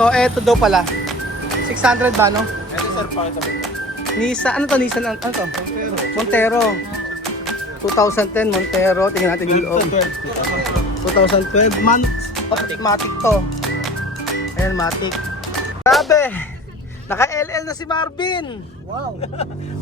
So, eto daw pala. 600 ba, no? Ito sir, pakita mo. Nissan, ano to? Nissan, ano to? Montero. 2010 Montero. Tingnan natin yung loob. 2012. Matic to. Ayan, Matic. Grabe! Naka-LL na si Marvin. Wow.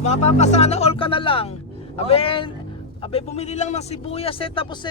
Mapapasana all ka na lang. Abe, bumili lang ng sibuyas tapos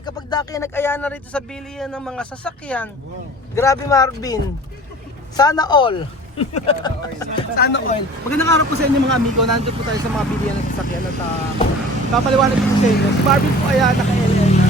kapag daki nag-aya na rito sa bilihan ng mga sasakyan. Wow. Grabe Marvin. Sana all. Sana all. Magandang araw po sa inyo mga amigo. Nandito po tayo sa mga bilihan ng sasakyan at papaliwanag ko sa inyo. Si Marvin po ay naka-LL na.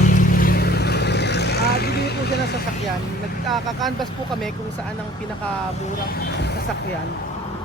Bibili po siya ng sasakyan. Nagka-canvas po kami kung saan ang pinakamurang sasakyan.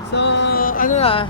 So, ano na?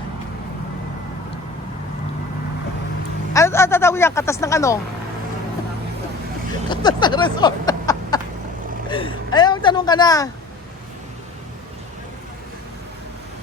Ano tatawag yan? Katas ng ano? Katas ng resort. Ayaw, tanong ka na.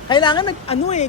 Kailangan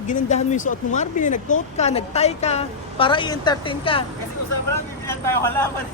ginandahan mo yung suot mo Marvin, nag-coat ka, nag-tie ka, para i-entertain ka. Kasi kung sa brand, hindi lang tayo halaman.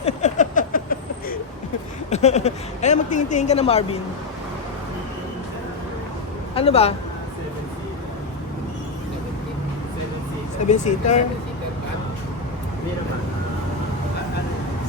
Ayaw, magtingin-tingin ka na Marvin. Ano ba? 7-seater?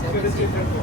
7-seater po.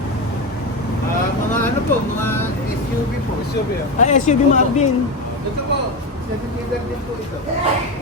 Mga ano po, mga SUV po. SUV ah. SUV Marvin. Ito po, 7-seater din po ito.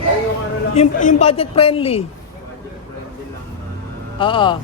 Ay, yung ano lang. Yung budget friendly. Oo.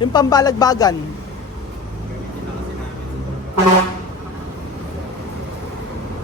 Yung pambalagbagan.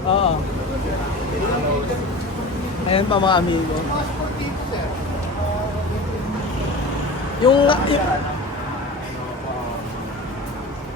Oo. Ayan pa mga amigo.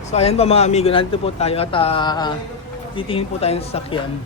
So ayan pa mga amigo, nandito po tayo at titingin po tayo sa sasakyan.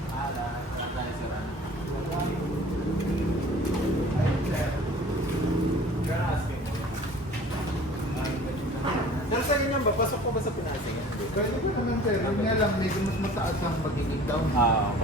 Sir, sa ganyan ba? Pasok po ba sa Pinasing? Pwede ko naman sir. Yung nga lang, medyo mas mataas ang magiging down.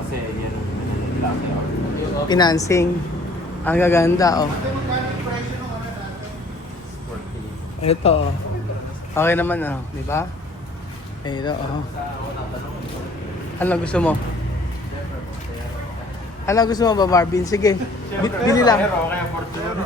Kasi yan ang laki. Financing. Ang gaganda oh. Magkano yung presyo ng ano natin? Ito oh. Okay naman oh, di ba? Ito oh. Ano gusto mo? Ano gusto mo ba Marvin? Sige. Bili lang. Kaya Fortuner.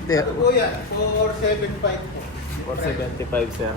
Hindi. Ito po yan, 475 po. 475 siya.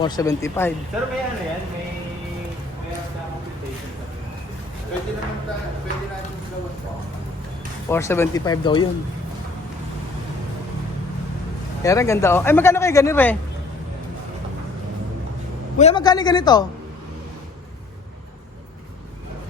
More 75. Sir, may ano yan? May computation sa Pwede naman pwede natin gawin po. 475 daw yun. Kaya rin ganda oh. Ay magkano kayo ganito eh? Kuya magkano ganito?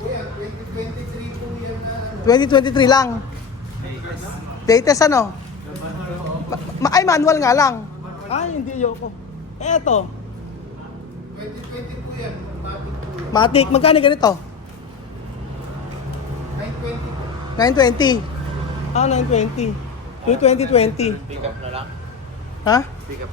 Kuya, 2023 po yan na ano. 2023 lang. Latest ano? Ay manual nga lang. Ay hindi yoko. Eto. 2020 po yan, Matic po yan. Matic, magkano ganito? 920 po. 920. 920. Yung 2020. pick up na lang. Ha? Pick up.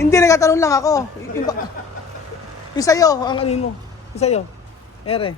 Hindi, nagtatanong lang ako. Yung sa'yo, ang anin mo. Yung sa'yo. Ere.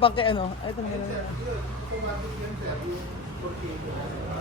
Pang kay ano. Ito maganda rin.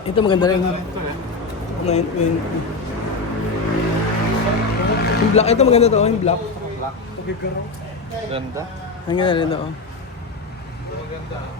Ito maganda rin. 920. Yung black, ito maganda to. Yung black. Ganda. Ang ganda rin to.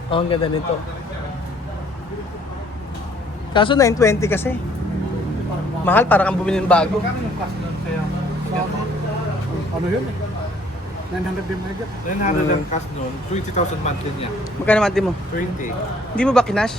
Oh, ang ganda nito. Kaso 920 kasi. Mahal, para kang bumili ng bago. Magkano yung cash doon sa'yo? Ano yun? 900 din mga 900 ang cash doon, 20,000 monthly niya. Magkano monthly mo? 20. Hindi mo ba kinash?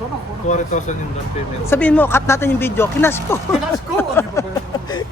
40,000 yung down payment. Sabihin mo, cut natin yung video. Kinash ko. Cash ko! Ano ba ba?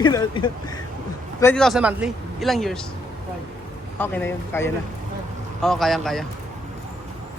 Kinash yun. 20,000 monthly? Ilang years? Okay na yun. Kaya na. Oo, kayang-kaya.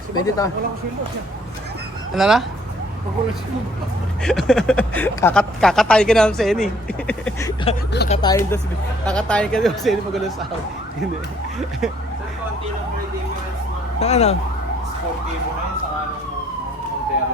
20,000. Wala ko sweldo siya. Ano na? Pag wala sweldo. Kakatayin ka na sa Eni. Kakatayin daw. Kakatayin ka na sa Eni pag ulang sahod. Hindi. Sir, konti lang redeemers mo. Ano? 4K mo na yun sa anong Montero.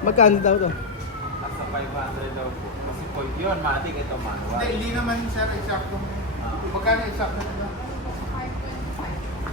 Magkano daw to? Nasa 500 daw po. Kasi po yun, matik ito manual. Hindi naman sir eksakto. Magkano eksakto nito?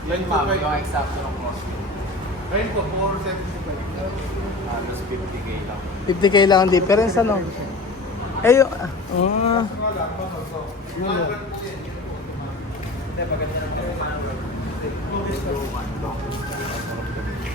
Yun ma'am, yung exact ng crossfit. Ayun po, 475. Halos 50K lang. 50k lang ang difference ano? Yung... Hindi, maganda lang kasi manual.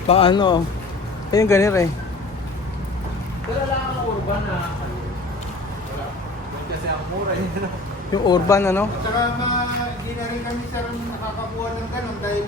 Pang ano, yung ganir eh. Pero wala kang urban na ano. Wala. Yun kasi ang mura eh. Yung urban ano. Saka hindi na rin kami sir nakakakuha ng ganun dahil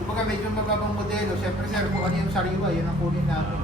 kumbaga medyo magabang modelo. Siyempre sir, kung ano yung sariwa, yun ang kunin namin.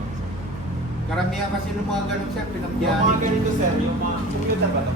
Karamihan kasi ng mga ganun sir, Yung mga pinagbiyanin. ganito sir, yung mga computer ba ito?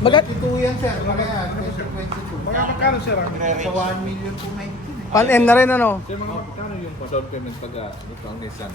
Bagat, 22 yan sir, kaya 22. Mga magkano sir ang Sa 1 million po may pan M na rin ano. Sir, mga magkano yung down payment pag ito ang Nissan?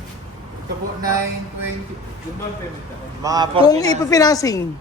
Ito po 920. Yung down payment na. Mga Kung ipipinancing,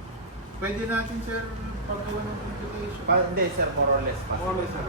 Pwede natin sir paggawa ng computation. Hindi sir, more or less pa. More or less, sir.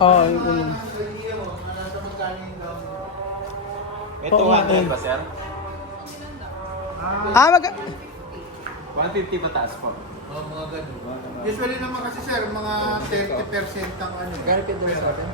oh, yung ganun. Sa idea mo, nasa magkano yung down? May Oo, 200 ba sir? Ah, 150 ba taas po? Mga ganun. Usually naman kasi sir, mga 30% ang ano.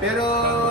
Pero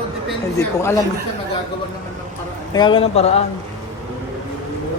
depende Hindi sir, kong alam. Minsan nagagawa naman ng paraan. nagagawa ng paraan.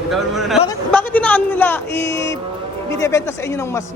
Gawin mo na Bakit dinaan nila binibenta sa inyo ng mas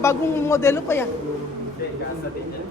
bagong modelo pa yan? Hindi, kasa din yan.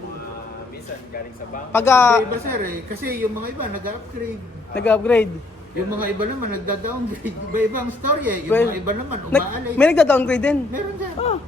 Minsan galing sa bank. Pag Iba sir eh, kasi yung mga iba nag-upgrade. nag-upgrade. Yung mga iba naman nagda-downgrade. Iba-iba ang story eh. Yung Well, mga iba naman umaalay. may nagda-downgrade din. Meron sir. Ah,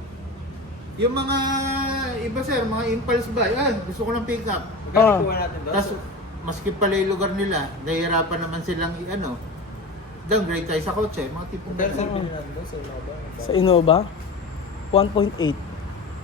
Yung mga iba sir, mga impulse buy. Gusto ko ng pick up. ah. Kuha natin doon. Tapos maski pala yung lugar nila, nahihirapan naman silang downgrade tayo sa kotse. Mga tipong Pero sir, ganun. pinili doon sa Innova. Sa Innova, 1.8.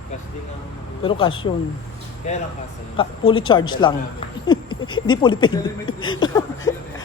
Cash din ang... Pero cash yun. Kaya lang kasa yun. Fully charged lang. Hindi fully paid.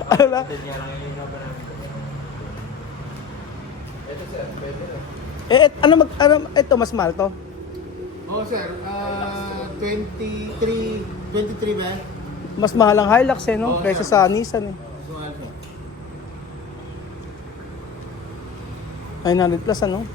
Ano lang? Kaya lang yung Innova namin. Ito sir, pwede na. Ito mas mahal to. Oo sir, 23 ba? Mas mahal ang Hilux eh, no? Oo, Kaysa sir. sa Nissan eh. So, ano? 900 plus ano?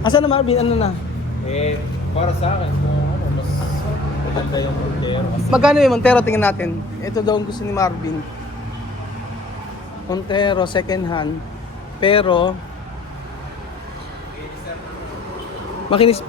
Asan na Marvin? Ano na? Para sa akin, mas maganda yung Montero. Magkano yung Montero? Tingnan natin. Ito daw ang gusto ni Marvin. Montero, second hand. Pero,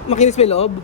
makinis may loob.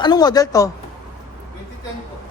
Anong model to?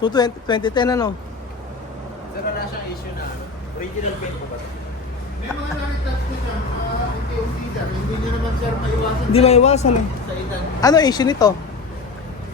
2010 po. 2010 ano? Sir, wala siyang issue na original paint po ba? May mga nakitouch ko dyan, unti-unti sir. Hindi nyo naman sir maiwasan Hindi maiwasan eh. sa edad. Ano issue nito?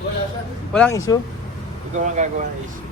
Wala sir. Walang issue? Ikaw ang gagawa ng issue.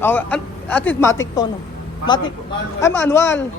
At least matic to no? Matic? Ay, manual.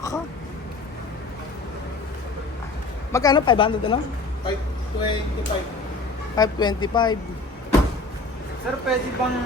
Ha? Magkano? 500 ano? 525. 525. Sir, pwede bang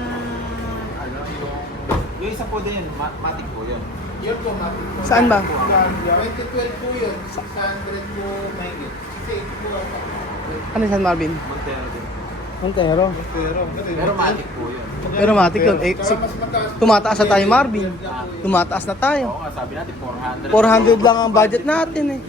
yung isa po din, matic po yun. Yun po, matik po. Saan ba? 2012 po yun, 600 po mahigit. Kasi ito po ang Ano San Marvin? Montero din. Montero. Pero matic po yun. Pero matic yun. Eh, Saka mas mataas. tumataas na tayo Marvin. Tumataas na tayo. Oo nga, sabi natin 400. 400 lang ang budget natin eh.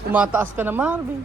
Tumataas ka na Marvin.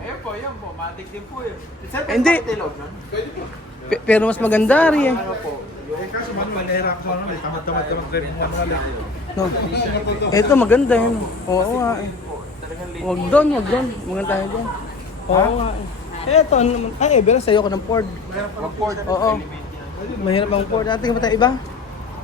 Ayun po, matic din po yun. Sir, Hindi. pwede tilog nun? Pero mas maganda rin eh. Ano po? Kaso manual, nahirap ko ano, tamad-tamad ka mag-training manual. No. Ito maganda yun. Oo nga eh. Talagang late. Wag doon. Maganda tayo dyan. Oo nga eh. Ito ano naman. Ay, Ever, sa'yo ko ng Ford. Wag po. Oo. Mahirap ang Ford. Tingnan ba tayo iba?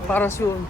Para sure.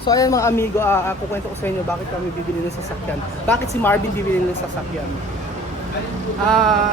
So ayan mga amigo, kukwento ko sa inyo bakit kami bibili ng sasakyan. Bakit si Marvin bibili ng sasakyan?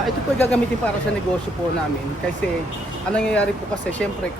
Ito po ay gagamitin para sa negosyo po namin. Kasi anong nangyayari po kasi, syempre,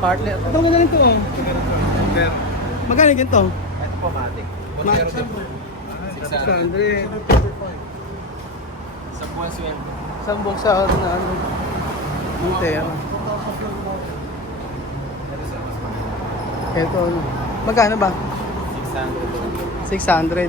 partner. Ito maganda rin ito. Oh. Magkano ganito? Ito po, matic. Match. 600. 600. Sa buwan sweldo. Isang buong sa na ano. Montero. Ito sir, mas mahal. Ito ano. Magkano ba? 600. 600.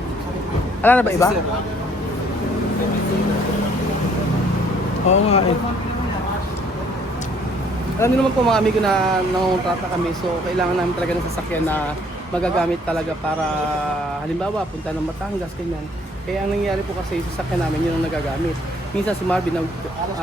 Wala na ba iba? Sir, Oo nga eh. Alam niyo naman po mga amigo na nangongontrata kami, so kailangan namin talaga ng sasakyan na magagamit talaga para halimbawa punta ng Batangas, ganyan. Eh ang nangyayari po kasi yung sasakyan namin yun ang nagagamit. Minsan si Marvin,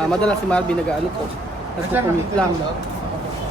madalas si Marvin nagko-commute lang.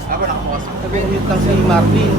ako nakakuha sa Nagko-commute lang si Marvin.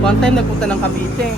One time nagpunta ng Cavite.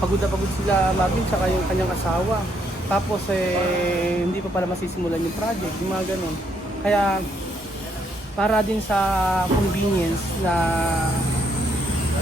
Pagod na pagod sila Marvin tsaka yung kanyang asawa. Tapos hindi pa pala masisimulan yung project, yung mga ganun. Kaya para din sa convenience na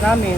namin,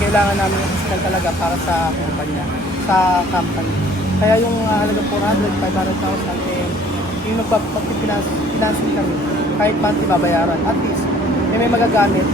kailangan namin yung assistant talaga para sa kumpanya, sa company. Kaya yung halagang 400, 500,000, yung nagpapag-financing kami, kahit panti babayaran. At least, may magagamit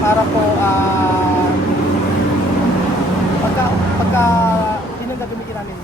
para po, pagka yun ang gagamitin namin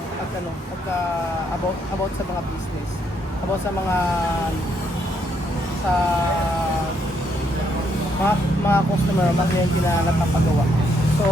about sa mga business, about sa mga customer, mga kliyente na nagpapagawa. So,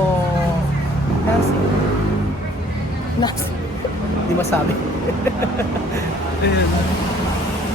Nancy, hindi masabi.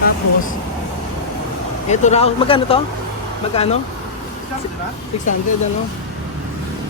Tapos, ito raw, magkano to? Magkano? 600 ano?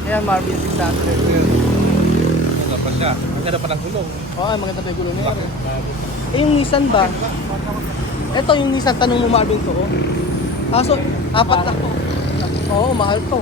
Ayan, Marvin, 600. Ang ganda pa ng gulong. Oo, maganda pa yung gulo niya. Yung Nissan ba? Ito yung Nissan, tanong mo Marvin to. Oh. Kaso, apat na. Oo, mahal to.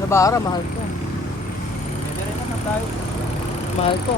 Nabara, mahal to. Mahal to.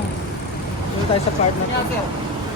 Doon tayo sa partner ko.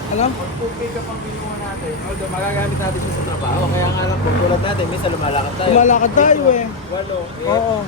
Ano? Kung pick up ang binuha natin, although magagamit natin siya sa trabaho, kaya nga lang po, tulad natin, minsan lumalakad tayo. Lumalakad tayo eh. Walo. Oo.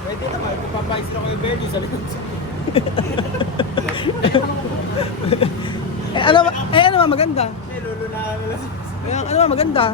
Pwede naman, kung papayos na kayo Benny sa likod siya. ano ba maganda? Lulunahan nila siya. Ano ba maganda?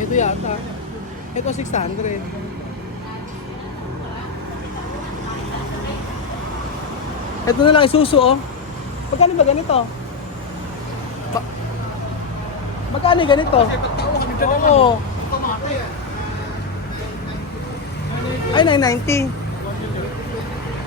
Ito yata. Ito 600. Ito na lang Isuzu oh. Magkano ba ganito? Magkano yung ganito? Oo. Ay, 990.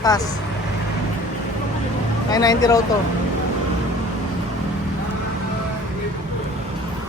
Pass. 990 raw to.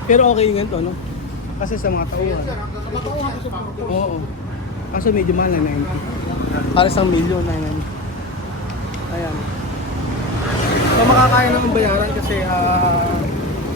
Pero okay yung ganito, no? Kasi sa mga tauhan. Oo. Kaso medyo mahal, 990. Para sa milyon, 990. Ayan. So makakaya naman bayaran kasi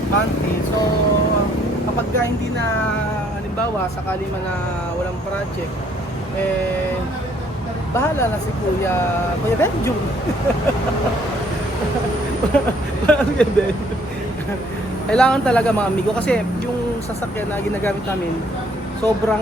monthly. So kapag hindi na, halimbawa, sakali man na walang project, bahala na si Kuya Benjum. Kailangan talaga mga amigo kasi yung sasakyan na ginagamit namin sobrang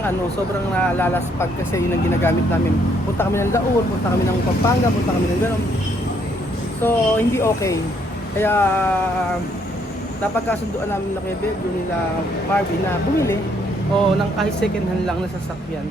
nalalaspag kasi yun ang ginagamit namin. Punta kami ng Daur, punta kami ng Pampanga, punta kami ng gano'n. So hindi okay. Kaya napagkasunduan namin na kay Benjum nila Marvin na bumili o ng kahit second hand lang na sasakyan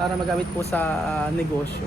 para magamit po sa negosyo.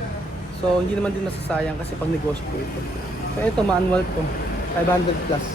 So hindi naman din masasayang kasi pag negosyo po ito. So ito manual to, 500 plus.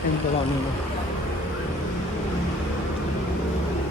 Ayan po mga amigo.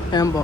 Ayan po.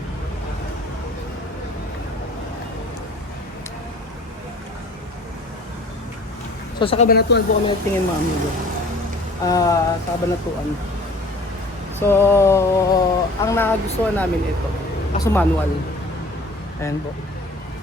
So sa Kabanatuan po kami nagtingin mga amigo. Sa Kabanatuan. So ang nakagustuhan namin ito. Kaso manual. Ayan po.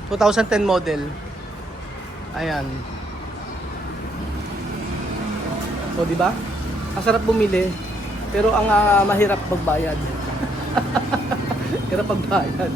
2010 model. Ayan. So di ba? Ang sarap bumili, pero ang mahirap magbayad. Hirap magbayad.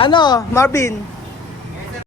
Ano, Marvin?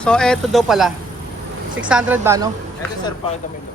So eto daw pala. 600 ba no? Ito sir, pakita mo ito.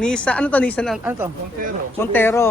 Nissan, ano to? Nissan, ano to? Montero. Montero.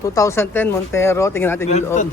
2010 Montero. Tingnan natin yung loob.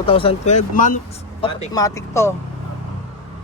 2012. Matic to.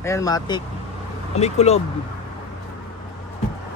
Ayan, Matic. May kulob.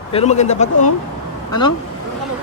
Pero maganda pa to, oh. Ano?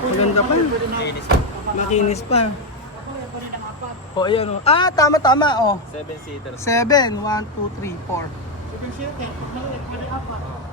Maganda pa. Makinis pa. Oh, ayan, oh. Tama, oh. 7-seater. 7, 1, 2, 3, 4.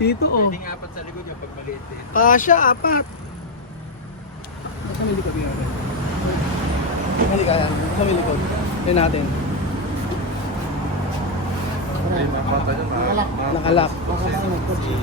Dito, oh. Pwedeng apat sa likod yung pagmaliit din. Kasya, 4. Basta may likod yun. Halika yan. Basta may likod. Tignan natin. Nakalak.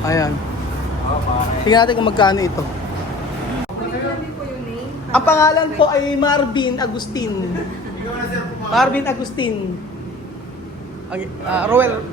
Ayan. Tingnan natin kung magkano ito. Ang pangalan po ay Marvin Agustin. Marvin Agustin.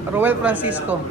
Roel Francisco.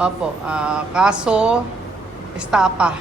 Opo. Kaso Estapa.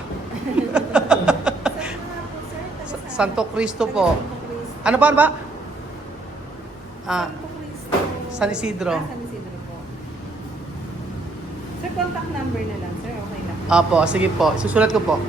Santo Cristo po. Ano ba? San Isidro. San Isidro po. Sir, contact number na lang, sir. Okay Apo, sige po. Susulat ko po.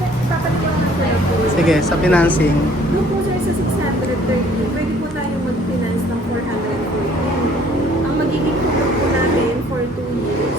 Sir, papaliwanag ko lang po. Sige, sa financing. Doon po sir sa 630, pwede po tayong mag-finance ng 414. Ang magiging coupon po natin for 2 years,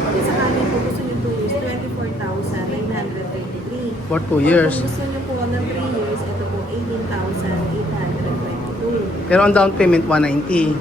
kung sakali po gusto nyo 2 years, 24,933. For 2 years. Kung gusto nyo po ng 3 years, ito po 18,822. Pero ang down payment, 190.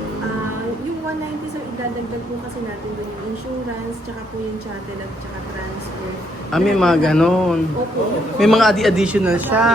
Yung 190 sir, idadagdag po kasi natin doon yung insurance, tsaka po yung chattel at tsaka transfer. May mga ganon. Opo, yun po. May mga additional siya.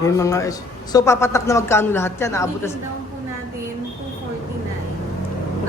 May mga... So, papatak na magkano lahat yan? Aabot na... Magiging down po natin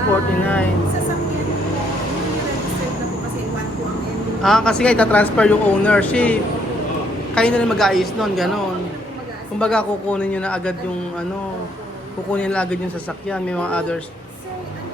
249. 249. Sasakyan po, hindi registered na po kasi 1 po ang ending. Kasi nga itatransfer yung ownership. Kayo na rin mag-aayos nun, ganon. Kumbaga, kukunin nyo na agad yung ano... Kukunin na agad yung sasakyan. May mga others. Sir, ano,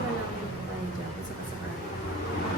wala lang po tayo dyan sa kasakali.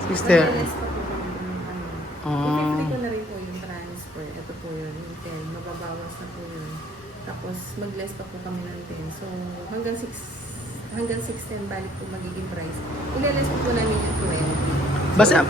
Sister. Mag-LS pa po kami ng ano. Ah. I-free ko na rin po yung transfer. Ito po yun, yung 10. Mababawas na po yun. Tapos, mag-less pa po kami ng 10. So, hanggang 610 balik po magiging price. Ile-less po namin yung 20. Basta...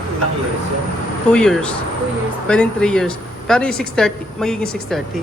2 years. 2 years. Pwedeng 3 years. Pero yung 630, magiging 630.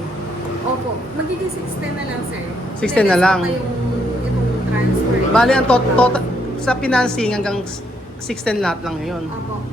Opo, magiging 610 na lang, sir. 610 na lang. Ile-less po pa yung transfer. Bali, ang total sa financing hanggang 610 lahat lang yun. Opo.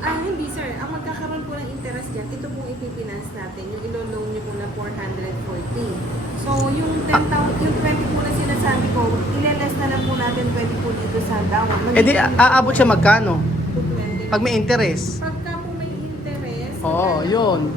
Hindi sir. Ang magkakaroon po ng interest dyan, ito pong ipipinance natin. Yung ilo-loan nyo po na 440. So, yung 10,000, yung 20 po na sinasabi ko, ile-less na lang po natin 20 po dito sa down. Eh di, aabot siya magkano? 220. Pag may interest. Pagka po may interest, Oo, yun.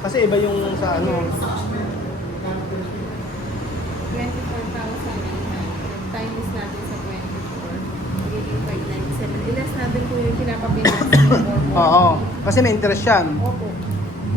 Kasi iba yung sa ano. 24,900 times natin sa 24. Magiging 597. I-less natin po yung pinapapinance ng 440. Oo. Kasi may interest yan. Opo.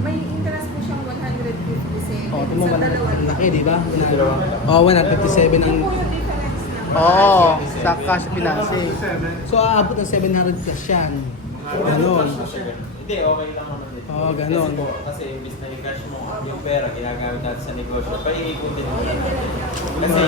May interest po siyang 157. Oo, ito mo Sa dalawa. laki, di ba? Oo, 157 ang... Yun po yung difference lang. Oo, sa cash financing. So, aabot ng 700 cash yan. Ganon. Hindi, okay lang naman dito. Oo, ganun. Kasi imbis na yung cash mo, yung pera, ginagamit natin sa negosyo, paiikutin mo natin. Kasi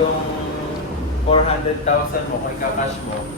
yung 400,000 mo, kung ika-cash mo,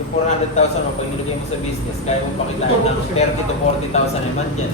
yung 400,000 mo, pag nilagay mo sa business, kaya mo pakitain ng 30 to 40,000 a month yan.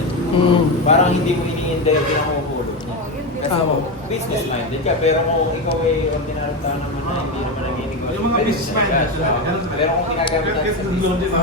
Parang hindi mo ini-indirect yung nakukulo. Oo, yun din. Kasi business minded ka, pero kung ikaw ay ordinary tao naman na, hindi naman naging-negosyo. Yung mga business minded. Pero kung ginagamit natin sa business,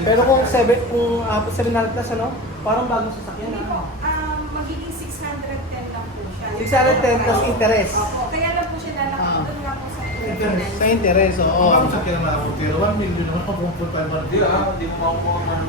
Pero kung 700 plus ano, parang bagong sasakyan Hindi po. na. Magiging 610 lang po siya. 610 plus interest. Opo. Kaya lang po siya lalaki. Doon nga po sa interest. Sa interest, oo. Ang sakyan na ako, pero 1 million naman ako kung full time. Hindi hindi mo makukuha ng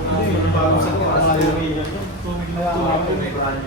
Bagong sakyan na ako. 2 million. 2 million.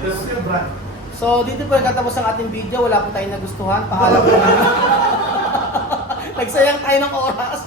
Pero siya brand. So, dito po nagtatapos ang ating video. Wala po tayong nagustuhan. Paalam po namin. Nagsayang tayo ng oras.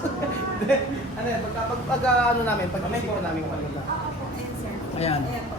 Ano yan, pag ano namin, pag-isip namin kung ano. Opo. Answer. Ayan. Ayan po.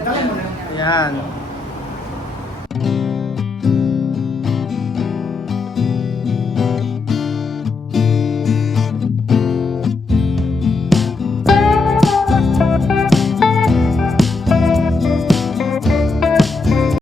Dali mo na. Ayan.